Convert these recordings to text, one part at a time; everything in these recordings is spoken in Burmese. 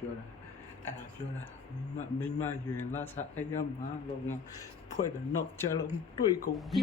ပြောတာအဲ့ဒါပြောတာမိမယူရင်လာစားအဲ့ရမှာတော့ငါဖွဲ့တယ်နောက်ကြလုံးတွေ့ကုန်ပြီ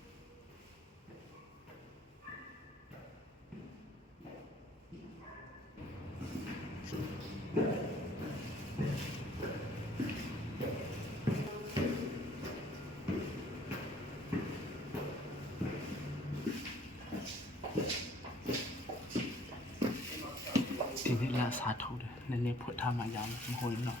ဒီနေ့လာစားထုတ်တယ်နည်းနည်းဖွက်ထားမှရမယ်မဟုတ်ရင်တော့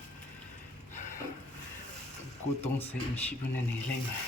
ကိုတုံးစိတ်မရှိဘဲနဲ့နေလိုက်မယ်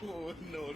Oh, no.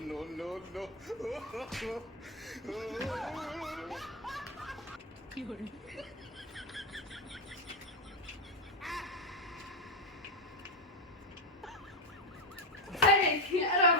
哎，天啊，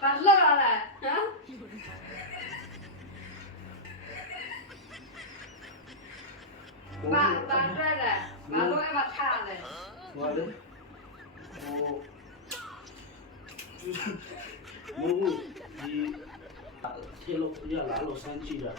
把漏了嘞，啊？把对嘞，把漏一把差嘞。我的我就是我你打铁路要拿洛杉矶的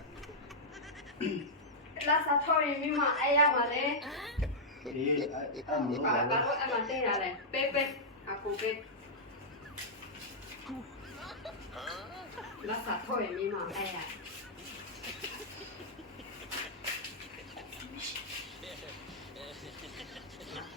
拉萨托人民嘛，哎呀嘛嘞，按摩把漏一把对了嘞，背，啊不背。拉萨托人民嘛，哎呀。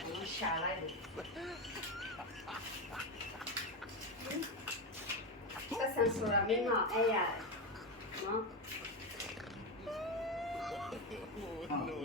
我下来的。这三说了，没嘛，哎呀，啊。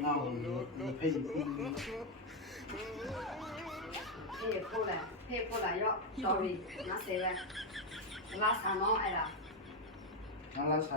那我配配不来要，sorry，那谁嘞？拉萨喏，哎啦。那拉萨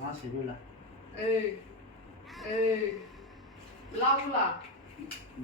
那谁对了？拉不啦？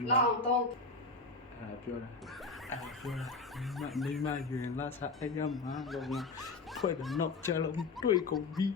拉红东。ပြောတာမိမယူရင်လာစားအဲ့ရမှာတော့ငါဖွဲ့တယ်နောက်ကြလုံးတွေ့ကုန်ပြီ